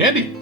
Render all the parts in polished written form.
Andy.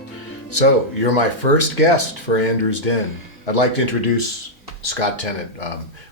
So, you're my first guest for Andrew's Den. I'd like to introduce Scott Tennant.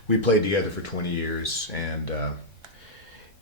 We played together for 20 years, and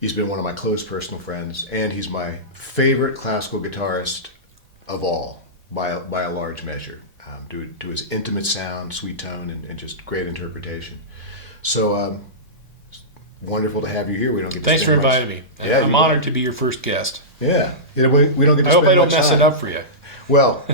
he's been one of my close personal friends, and he's my favorite classical guitarist of all, by a large measure, due to his intimate sound, sweet tone, and just great interpretation. So, wonderful to have you here. We don't get to Thanks for spend much- inviting me. Yeah, I'm honored to be your first guest. Yeah, we don't get to I hope spend I don't much mess time. it up for you. Well,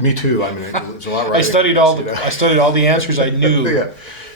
me too. I mean, there's a lot right. I studied all the answers I knew Yeah.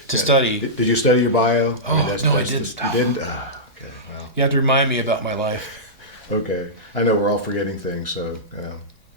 to study. Did you study your bio? Oh, no, I didn't. You didn't? Okay, well, You have to remind me about my life. okay. I know we're all forgetting things, so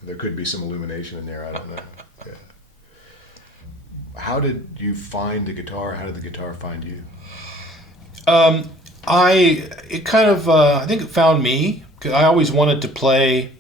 there could be some illumination in there. I don't know. Yeah. How did you find the guitar? How did the guitar find you? I think it found me, because I always wanted to play.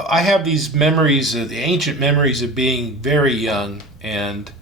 I have these memories, the ancient memories of being very young and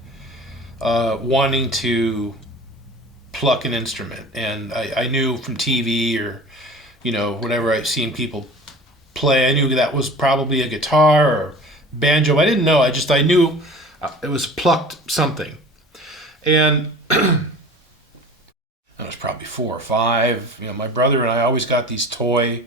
wanting to pluck an instrument. And I knew from TV or, whenever I've seen people play, I knew that was probably a guitar or banjo. I didn't know. I knew it was plucked something. And I was probably 4 or 5. My brother and I always got these toy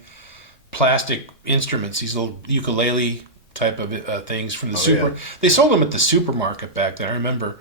plastic instruments, these little ukulele type of things from the Yeah. They sold them at the supermarket back then, I remember.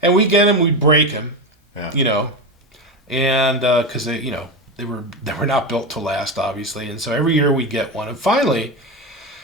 And we get them, we'd break them, and because they were not built to last, obviously. And so every year we get one. And finally,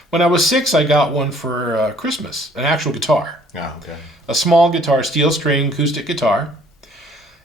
when I was 6, I got one for Christmas, an actual guitar. Ah, okay. A small guitar, steel string acoustic guitar.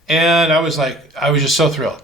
And I was just so thrilled,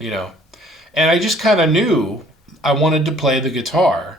And I just kind of knew I wanted to play the guitar.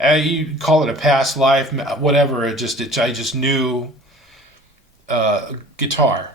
You call it a past life, whatever. I just knew guitar.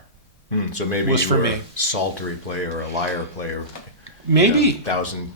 So maybe was you for were me. a psaltery player or a lyre player. Maybe 2,000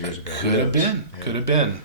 years ago. could have been. Yeah. Could have been.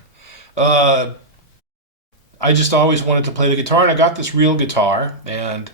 I just always wanted to play the guitar, and I got this real guitar, and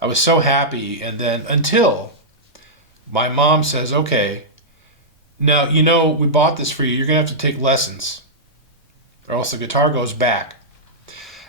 I was so happy. And then until my mom says, "Okay, now we bought this for you. You're gonna have to take lessons, or else the guitar goes back."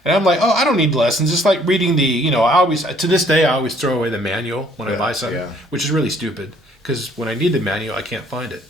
And I'm like, "Oh, I don't need lessons." It's like reading I always, to this day, I always throw away the manual when I buy something, which is really stupid because when I need the manual, I can't find it.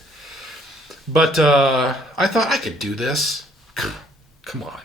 But I thought I could do this. Come on,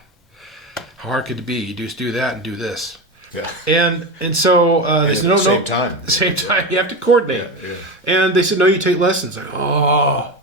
how hard could it be? You just do that and do this. Yeah. And so they said, "No, same time. the same time. You have to coordinate." Yeah. And they said, "No, you take lessons." Like, oh.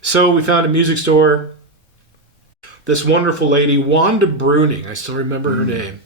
So we found a music store. This wonderful lady, Wanda Bruning, I still remember her name.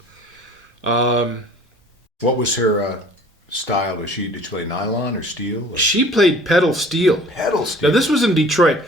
What was her style? Did she play nylon or steel? Or? She played pedal steel. Pedal steel. Now this was in Detroit,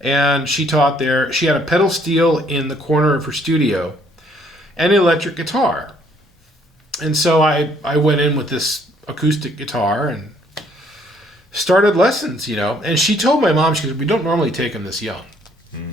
and she taught there. She had a pedal steel in the corner of her studio, and an electric guitar. And so I went in with this acoustic guitar and started lessons, And she told my mom, she goes, "We don't normally take him this young,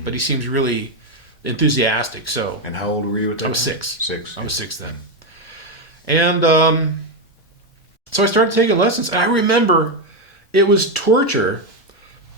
but he seems really enthusiastic." So. And how old were you at that I was time? 6. 6. I was 6 then. And so I started taking lessons. And I remember it was torture.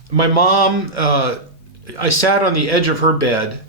My mom, I sat on the edge of her bed,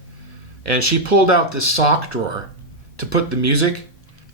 and she pulled out this sock drawer to put the music.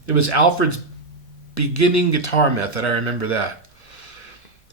It was Alfred's beginning guitar method. I remember that.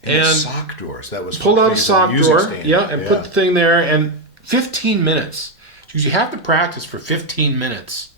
And sock drawers. That was pulled out a sock drawer. stand. And put the thing there. And 15 minutes. Because you have to practice for 15 minutes.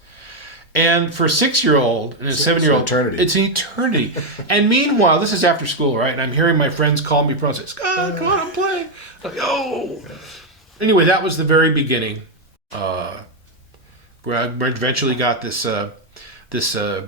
And for a 6-year-old and a 7-year-old, it's an eternity. And meanwhile, this is after school, right? And I'm hearing my friends call me from and say, "Scott, come on, I'm playing." I'm like, oh. Anyway, that was the very beginning. Where I eventually got this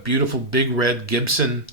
beautiful big red Gibson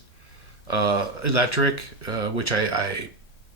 electric, which I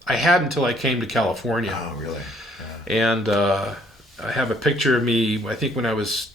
had until I came to California. Oh, really? Yeah. And I have a picture of me, I think when I was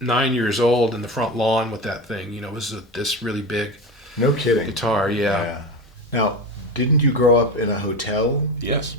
9 years old, in the front lawn with that thing. It was this really big No kidding. guitar, yeah. Now, didn't you grow up in a hotel? Yes.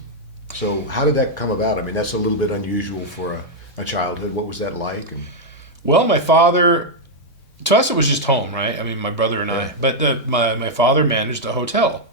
So how did that come about? I mean, that's a little bit unusual for a childhood. What was that like? Well, my father, to us it was just home, right? I mean, my brother and I. But my father managed a hotel.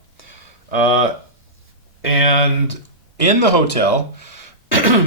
And in the hotel,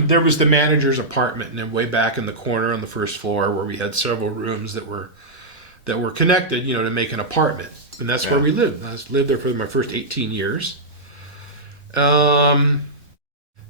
there was the manager's apartment, and then way back in the corner on the first floor where we had several rooms that were connected, to make an apartment, and that's where we lived. I lived there for my first 18 years. And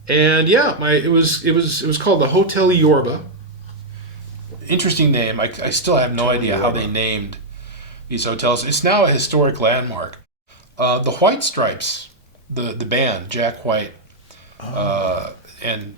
it was called the Hotel Yorba. Interesting name. I still have no idea how they named these hotels. It's now a historic landmark. The White Stripes, the band, Jack White, and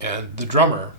the drummer.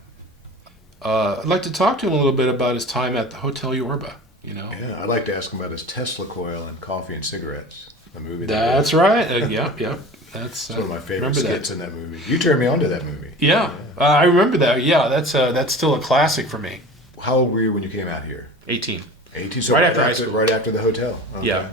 I'd like to talk to him a little bit about his time at the Hotel Yorba. Yeah, I'd like to ask him about his Tesla coil and coffee and cigarettes. The movie. That's right. Yeah. That's one of my favorite skits in that movie. You turned me on to that movie. Yeah. I remember that. Yeah, that's still a classic for me. How old were you when you came out here? 18. 18. So right after high school. Right after the hotel. Okay. Yeah.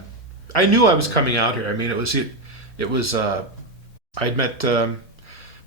I knew I was coming out here. I mean, it was. I'd met.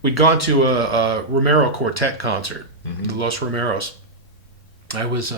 We'd gone to a Romero quartet concert, the Los Romeros. I was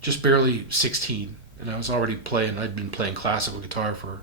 just barely 16, and I was already playing. I'd been playing classical guitar for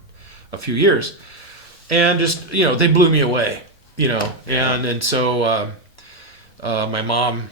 a few years, and just they blew me away. And so my mom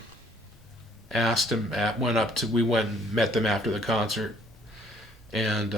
asked him. We went and met them after the concert, and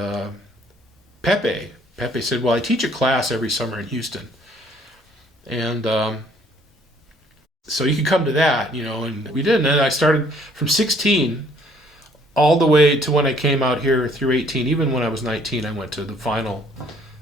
Pepe said, "Well, I teach a class every summer in Houston, and so you could come to that." And we did. And then I started from 16 all the way to when I came out here through 18. Even when I was 19, I went to the final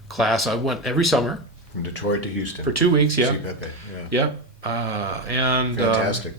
class. I went every summer. From Detroit to Houston. For 2 weeks, yeah. See Pepe, yeah. And fantastic.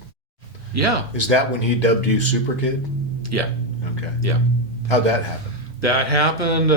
Yeah. Is that when he dubbed you Super Kid? Yeah. Okay. Yeah. How'd that happen? That happened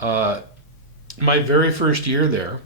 my very first year there.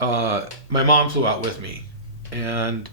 My mom flew out with me, and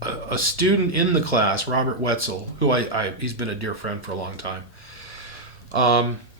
a student in the class, Robert Wetzel, who he's been a dear friend for a long time.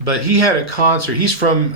But he had a concert. He's from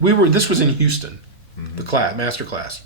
this was in Houston, the master class.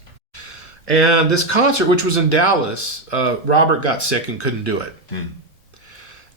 And this concert, which was in Dallas, Robert got sick and couldn't do it.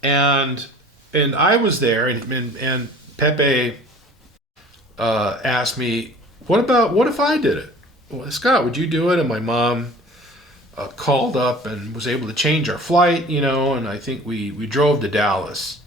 And I was there, and Pepe asked me, what if I did it? Well, Scott, would you do it? And my mom called up and was able to change our flight, and I think we drove to Dallas.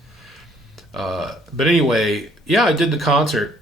But anyway, yeah, I did the concert.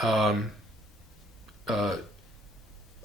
I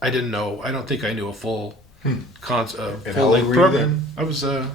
didn't know. I don't think I knew a full full-length program. I was about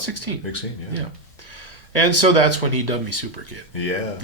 16. 16, yeah. And so that's when he dubbed me Super Kid. Yeah.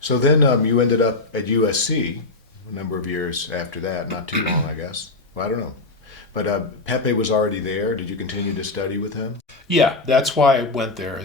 So then you ended up at USC a number of years after that. Not too long, I guess. Well, I don't know. But Pepe was already there. Did you continue to study with him? Yeah, that's why I went there,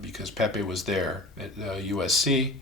because Pepe was there at USC.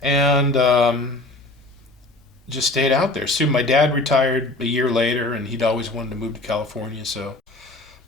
And just stayed out there. Soon my dad retired a year later, and he'd always wanted to move to California. So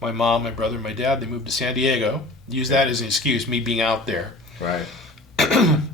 my mom, my brother, and my dad, they moved to San Diego. Use that as an excuse, me being out there. Right.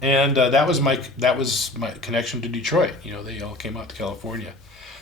And that was my connection to Detroit. They all came out to California.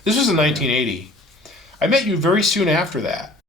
This was in 1980. I met you very soon after that.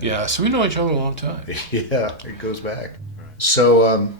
Yeah, so we know each other a long time. Yeah, it goes back. So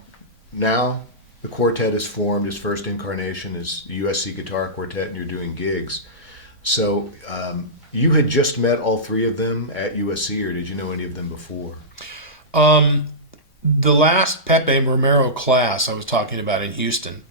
now the quartet is formed. Its first incarnation is USC Guitar Quartet, and you're doing gigs. So you had just met all three of them at USC, or did you know any of them before? The last Pepe Romero class I was talking about in Houston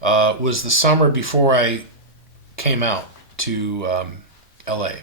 was the summer before I came out to L.A.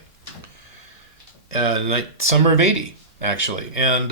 Summer of '80, actually, and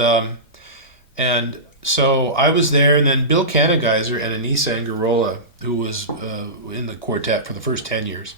so I was there, and then Bill Canageiser and Anissa Angarola, who was in the quartet for the first 10 years,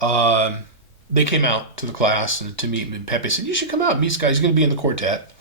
they came out to the class and to meet me. And Pepe said, "You should come out and meet Scott. He's going to be in the quartet."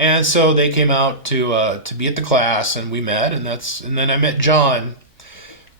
And so they came out to be at the class, and we met, and then I met John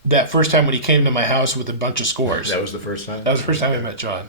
that first time when he came to my house with a bunch of scores. That was the first time? That was the first time I met John.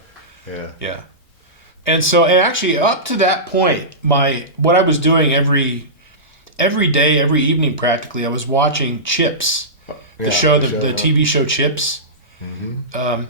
Yeah. And so, and actually, up to that point, what I was doing every day, every evening, practically, I was watching Chips, the TV show Chips. Mm-hmm.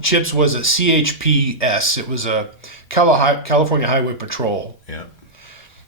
Chips was a CHPS. It was a California Highway Patrol. Yeah.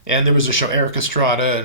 And there was a show, Eric Estrada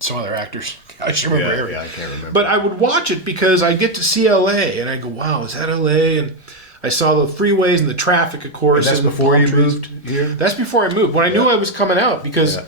some other actors. I should remember. Yeah, I can't remember. But I would watch it because I get to see LA, and I go, wow, is that LA? And I saw the freeways and the traffic, of course. And that's and before palm you trees. moved here? That's before I moved. When I knew I was coming out, because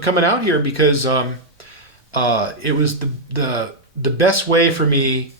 coming out here because it was the best way for me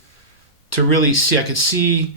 to really see. I could see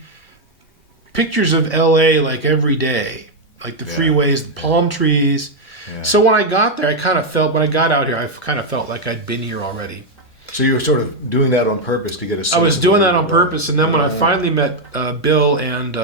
pictures of LA like every day, like the freeways, the palm trees. Yeah. So when I got there, when I got out here, I kind of felt like I'd been here already. So you were sort of doing that on purpose to get a sense. I was doing that on purpose, and then when I finally met Bill and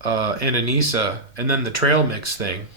Anissa, and then the trail mix thing,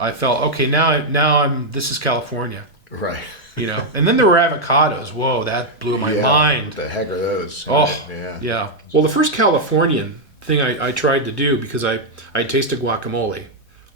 I felt, okay, now this is California, right? You know. And then there were avocados. Whoa, that blew my mind. What the heck are those? Oh, yeah. Well, the first Californian thing I tried to do, because I tasted guacamole,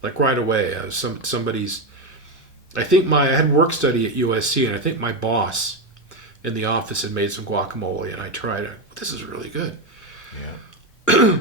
like right away. Somebody's. I had work study at USC, and I think my boss in the office had made some guacamole, and I tried it. This is really good. Yeah.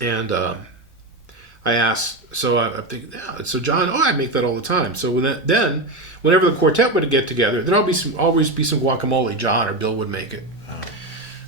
And I asked, so I'm thinking, so John, I make that all the time. So whenever the quartet would get together, there'd always be some guacamole. John or Bill would make it. Oh,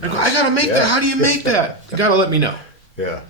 I go, I gotta make that. How do you make that? You gotta let me know. Yeah.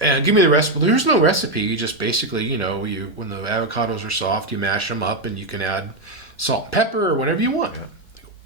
And give me the recipe. There's no recipe. You just basically, when the avocados are soft, you mash them up, and you can add salt and pepper or whatever you want. Yeah.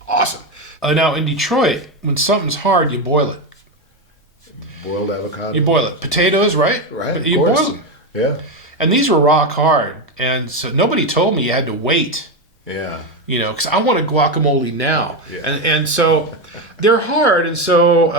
Awesome. Now in Detroit, when something's hard, you boil it. Boiled avocado. You boil it. Potatoes, right? Right. But you boil them. Yeah. And these were rock hard, and so nobody told me you had to wait. Yeah. Because I wanted guacamole now. Yeah. And so they're hard, and so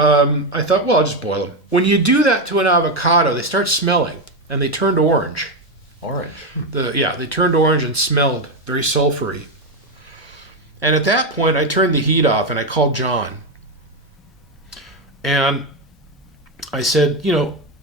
I thought, well, I'll just boil them. When you do that to an avocado, they start smelling, and they turned orange. Orange? They turned orange and smelled very sulfury. And at that point, I turned the heat off, and I called John. And I said,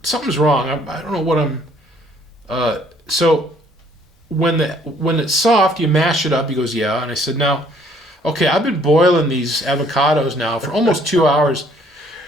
something's wrong. I don't know what I'm... So when it's soft, you mash it up. He goes, yeah. And I said, now, okay, I've been boiling these avocados now for almost 2 hours,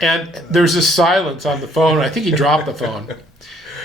and there's this silence on the phone. I think he dropped the phone.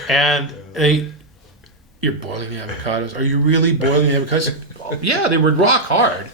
And you're boiling the avocados? Are you really boiling the avocados? Yeah, they were rock hard.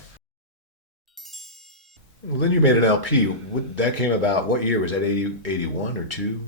Well, then you made an LP. That came about, what year? Was that 81 or 2?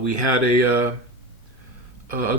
We had a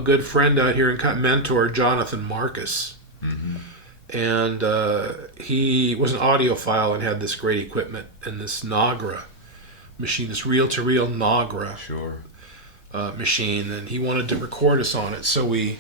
good friend out here and mentor, Jonathan Marcus. Mm-hmm. And he was an audiophile and had this great equipment and this Nagra machine, this reel-to-reel Nagra machine, and he wanted to record us on it. So we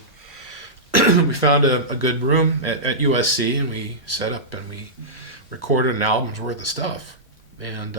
found a good room at USC, and we set up and we recorded an album's worth of stuff. And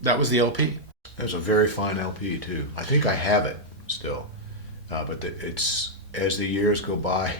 that was the LP. It was a very fine LP, too. I think I have it still. But it's, as the years go by,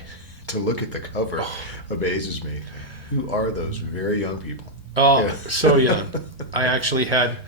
to look at the cover amazes me. Who are those very young people? Oh, yeah. So young. I actually had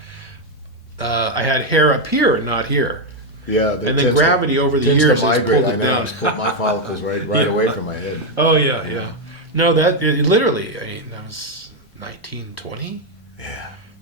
hair up here and not here. Yeah. And then gravity over the years has pulled it down. It's pulled my follicles right away from my head. Oh, yeah. No, that literally, that was 19, 20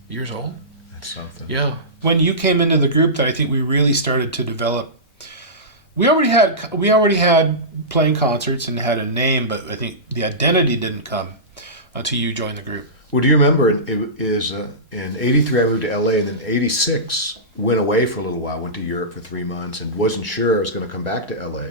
years old. That's something. Yeah. When you came into the group, that I think we really started to develop. We already had playing concerts and had a name, but I think the identity didn't come until you joined the group. Well, do you remember? It is in '83 I moved to LA, and then '86 went away for a little while. Went to Europe for 3 months, and wasn't sure I was going to come back to LA.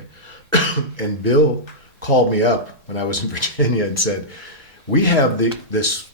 And Bill called me up when I was in Virginia and said, "We have this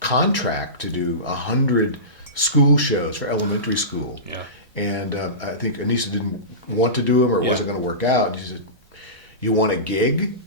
contract to do 100 school shows for elementary school." Yeah. And I think Anissa didn't want to do them, or it wasn't going to work out. She said, "You want a gig?"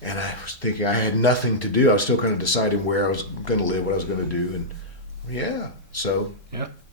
And I was thinking I had nothing to do. I was still kind of deciding where I was going to live, what I was going to do. And so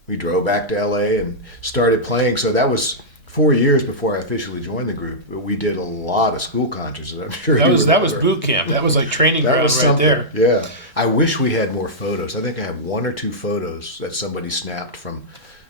we drove back to LA and started playing. So that was 4 years before I officially joined the group. We did a lot of school concerts. I'm sure that was boot camp. That was like training ground right there. Yeah. I wish we had more photos. I think I have 1 or 2 photos that somebody snapped from,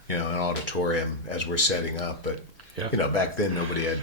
an auditorium as we're setting up. But back then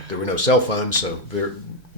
there were no cell phones, so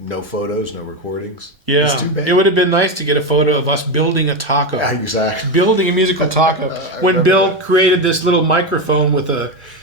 no photos, no recordings. Yeah, It's too bad. it would have been nice to get a photo of us building a taco. Yeah, exactly. Building a musical taco. When remember Bill that. created this little microphone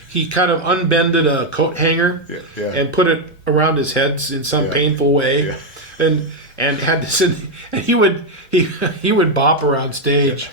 he kind of unbended a coat hanger Yeah. and put it around his head in some painful way, Yeah. and had this and he would bop around stage.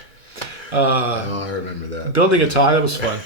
I remember that. Building a taco, that was fun.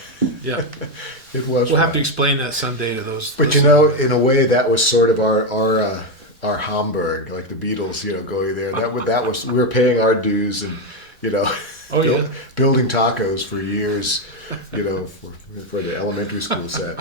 Yeah, It was. we'll have fun. to explain that someday to those. But you know, in a way, that was sort of our Hamburg, like the Beatles, going there. That was we were paying our dues and building tacos for years, for the elementary school set.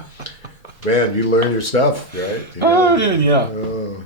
Man, you learn your stuff, right? Yeah. Oh.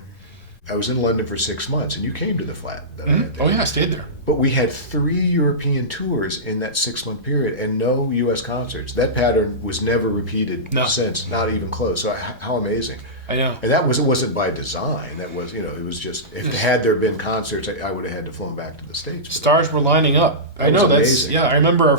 I was in London for 6 months, and you came to the flat that I had there. Oh yeah, I stayed there. But we had 3 European tours in that 6-month period and no U.S. concerts. That pattern was never repeated since, not even close. So how amazing. I know. And it wasn't by design. That was, it was just, had there been concerts, I would have had to flown back to the States. Stars were lining up. I know, that's amazing. yeah. I remember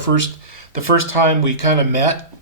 the first time we kind of met,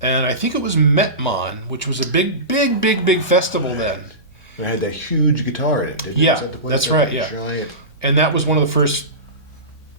and I think it was Metmon, which was a big festival then. It had that huge guitar in it, didn't it? Yeah, Was that the place? that's That right. Yeah, giant. and that was one of the first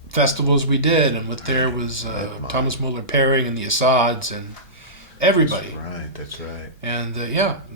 festivals we did, and there was Thomas Muller Pairing and the Assads and everybody. That's right. And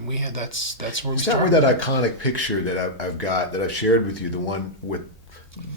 we had that's where we Is that started. where that iconic picture that I've got, that I've shared with you, the one with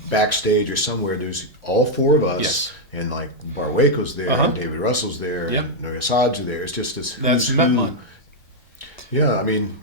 backstage or somewhere, there's all 4 of us, Yes. and like Barwaco's there, and David Russell's there, Yep. and the Assads are there. It's just this That's who's Metmon. who. Yeah, I mean,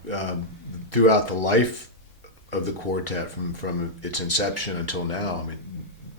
throughout the life of the quartet, from its inception until now, I mean,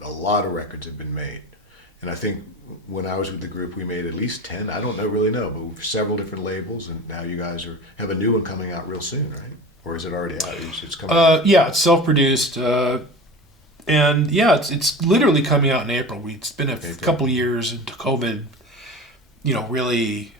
a lot of records have been made. And I think when I was with the group, we made at least 10. I don't really know, but we've several different labels, and now you guys have a new one coming out real soon, right? Or is it already out? It's coming out. Yeah, it's self-produced, and yeah, it's literally coming out in April. It's been a couple years into COVID, really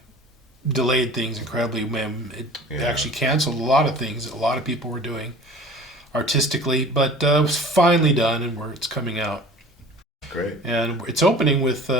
delayed things incredibly. It actually canceled a lot of things that a lot of people were doing artistically, but it was finally done, and it's coming out. Great. And it's opening with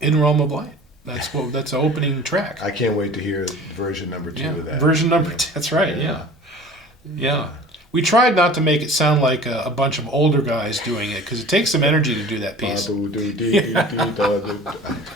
In Realm of Light. That's the opening track. I can't wait to hear version number 2 of that. Version number 2. That's right. Yeah. We tried not to make it sound like a bunch of older guys doing it, because it takes some energy to do that piece.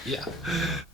Yeah.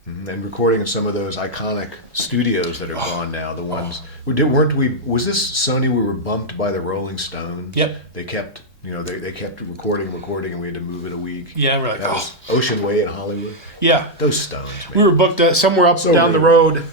And recording in some of those iconic studios that are gone now. The ones weren't we? Was this Sony? We were bumped by the Rolling Stones. Yep. They kept, they kept recording, and we had to move it a week. Yeah, we're like, that was Ocean Way in Hollywood. Yeah. Those Stones. Man. We were booked somewhere up down the road.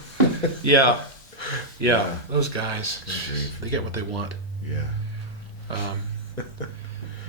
Yeah. Those guys, they get what they want. Yeah.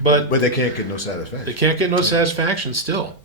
But they can't get no satisfaction. They can't get no satisfaction still.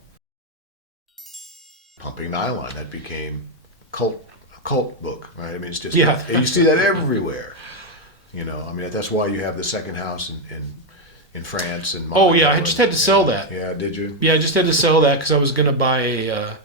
Pumping Nylon, that became a cult book, right? I mean, it's just, Yeah. you see that everywhere. I mean, that's why you have the second house in France and Oh yeah, I just had to sell that. Yeah, did you? Yeah, I just had to sell that because I was going to buy a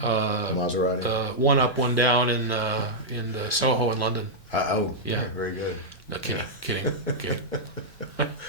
Maserati. one up, one down in the Soho in London. Yeah, very good. No, kidding.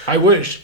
I wish.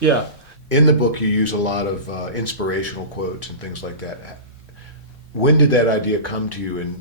Yeah. In the book, you use a lot of inspirational quotes and things like that. When did that idea come to you? And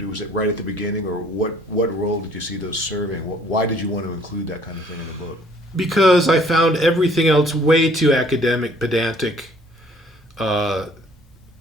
was it right at the beginning, or what role did you see those serving? Why did you want to include that kind of thing in the book? Because I found everything else way too academic, pedantic,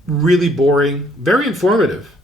really boring, very informative.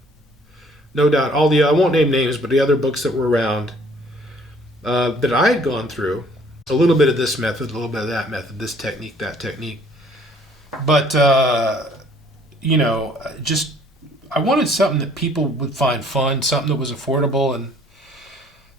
No doubt. I won't name names, but the other books that were around that I had gone through, a little bit of this method, a little bit of that method, this technique, that technique. But, just I wanted something that people would find fun, something that was affordable.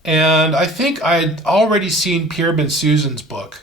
And I think I had already seen Pierre Bensusan's book.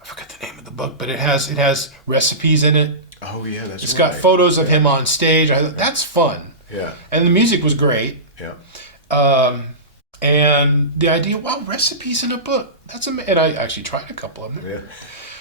I forget the name of the book, but it has recipes in it. Oh, yeah, that's right. It's got photos of him on stage. I thought, that's fun. Yeah. And the music was great. Yeah. And the idea, wow, recipes in a book. That's amazing. And I actually tried a couple of them. Yeah.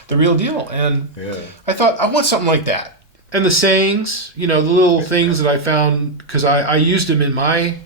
The real deal. And Yeah. I thought, I want something like that. And the sayings, the little things that I found, because I used them in my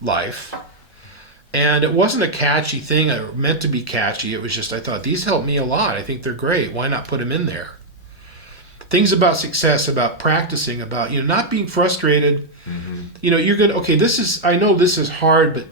life. And it wasn't a catchy thing. I meant to be catchy. It was just, I thought, these help me a lot. I think they're great. Why not put them in there? Things about success, about practicing, about, not being frustrated. Mm-hmm. You're going to, okay, I know this is hard, but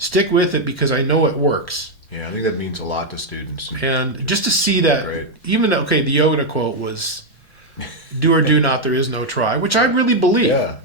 stick with it because I know it works. Yeah, I think that means a lot to students. And just to see that, Great. even though, the Yoda quote was, "Do or do not, there is no try," which I really believe. Yeah.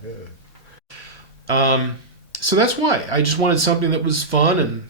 So that's why I just wanted something that was fun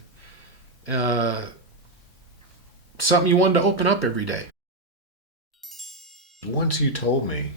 and something you wanted to open up every day. Once you told me,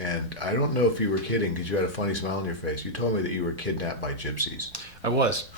and I don't know if you were kidding because you had a funny smile on your face, you told me that you were kidnapped by gypsies. I was.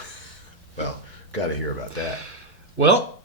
Well, got to hear about that. Well,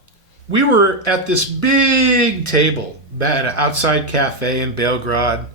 we were at this big table at an outside cafe in Belgrade,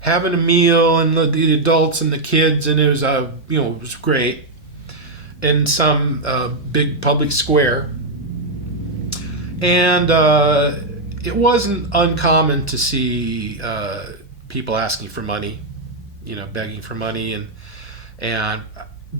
having a meal, and the adults and the kids, and it was it was great, in some big public square, and it wasn't uncommon to see people asking for money, begging for money, and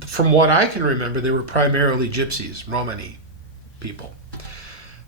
from what I can remember, they were primarily gypsies, Romani people,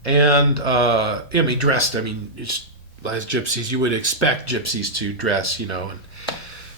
and dressed. Just as gypsies, you would expect gypsies to dress,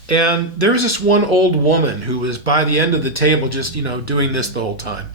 and there was this one old woman who was by the end of the table just, doing this the whole time.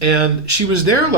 And she was there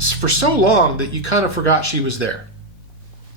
for so long that you kind of forgot she was there,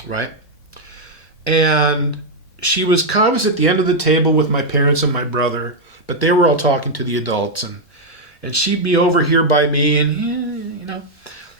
right? And she was I was at the end of the table with my parents and my brother, but they were all talking to the adults, and she'd be over here by me, and,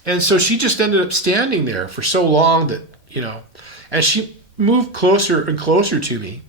and so she just ended up standing there for so long that, and she moved closer and closer to me,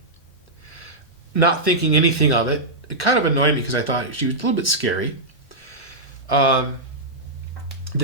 not thinking anything of it. It kind of annoyed me because I thought she was a little bit scary. That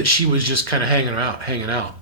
she was just kind of hanging out.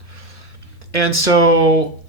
And so,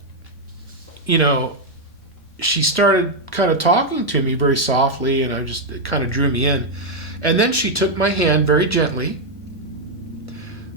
she started kind of talking to me very softly, and it kind of drew me in. And then she took my hand very gently,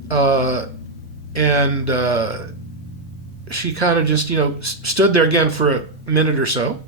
and she kind of just, stood there again for a minute or so.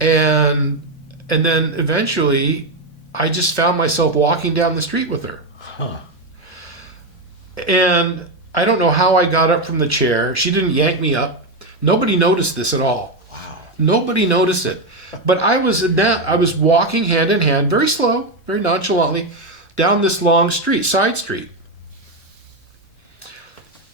And then eventually I just found myself walking down the street with her. Huh. And I don't know how I got up from the chair. She didn't yank me up. Nobody noticed this at all. Wow. Nobody noticed it. But I was walking hand in hand, very slow, very nonchalantly, down this long side street.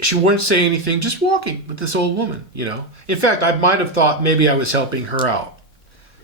She wouldn't say anything, just walking with this old woman, In fact, I might have thought maybe I was helping her out.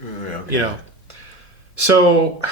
Okay. So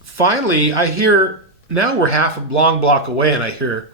finally I hear, now we're half a long block away, and I hear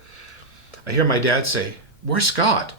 my dad say, "Where's Scott?"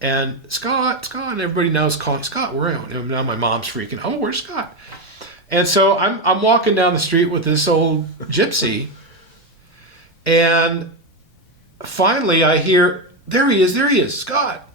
And Scott, and everybody now is calling, "Scott, where am I?" And now my mom's freaking, "Oh, where's Scott?" And so I'm walking down the street with this old gypsy, and finally I hear, there he is, Scott.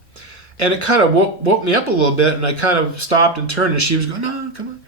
And it kind of woke me up a little bit, and I kind of stopped and turned, and she was going, "No, come on."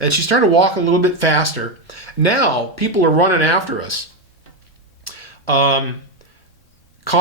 And she started walking a little bit faster. Now people are running after us, caught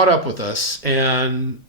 up with us, and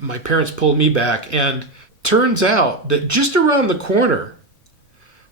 my parents pulled me back. And turns out that just around the corner,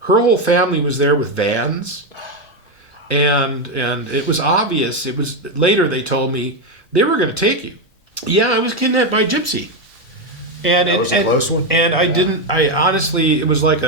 her whole family was there with vans, and it was obvious. It was later they told me they were going to take you. Yeah, I was kidnapped by a gypsy. And that was a close one. And I honestly, it was like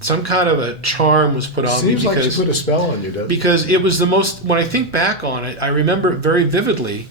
some kind of a charm was put on me. Seems like she put a spell on you, doesn't it? Because it was the most, when I think back on it, I remember it very vividly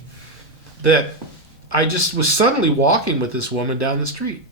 that I just was suddenly walking with this woman down the street.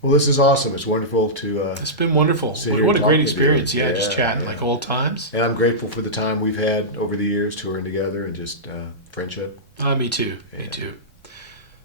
Well, this is awesome. It's wonderful to it's been wonderful. What a great experience. Yeah, just chatting yeah. like old times. And I'm grateful for the time we've had over the years touring together and just friendship. Me too. Yeah. Me too.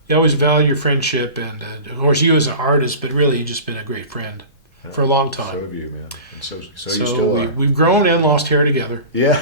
You always value your friendship, and of course you as an artist, but really you've just been a great friend for a long time. So have you, man. And so you still are. We've grown and lost hair together. Yeah.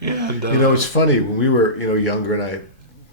Yeah. And, it's funny, when we were younger and I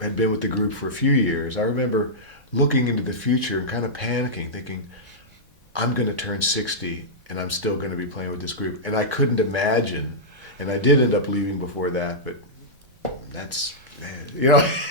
had been with the group for a few years, I remember looking into the future and kind of panicking, thinking, I'm going to turn 60 and I'm still going to be playing with this group. And I couldn't imagine, and I did end up leaving before that, but that's,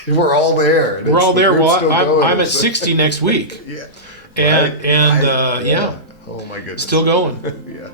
we're all there. We're all there. Well, I'm at so. 60 next week. Yeah. Yeah. Oh my goodness. Still going. Yeah.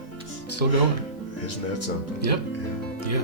Still going. Isn't that something? Yep. Yeah.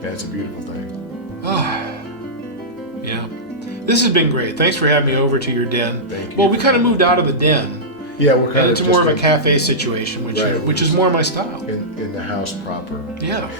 That's a beautiful thing. Yeah. This has been great. Thanks for having me over to your den. Thank you. Well, we kind of moved out of the den Yeah, we're kind And of it's just more of a cafe situation, which is more my style. in the house proper, Yeah,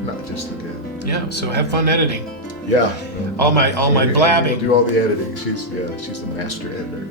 not just the den. yeah. So have fun editing. Yeah. All my Amy will blabbing. do all the editing. She's the master editor.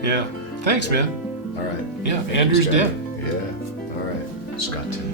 Yeah. Yeah. Thanks, man. All right. Yeah. Thank you, Andrew's Scotty. Den. Yeah. All right. Scott Tennant.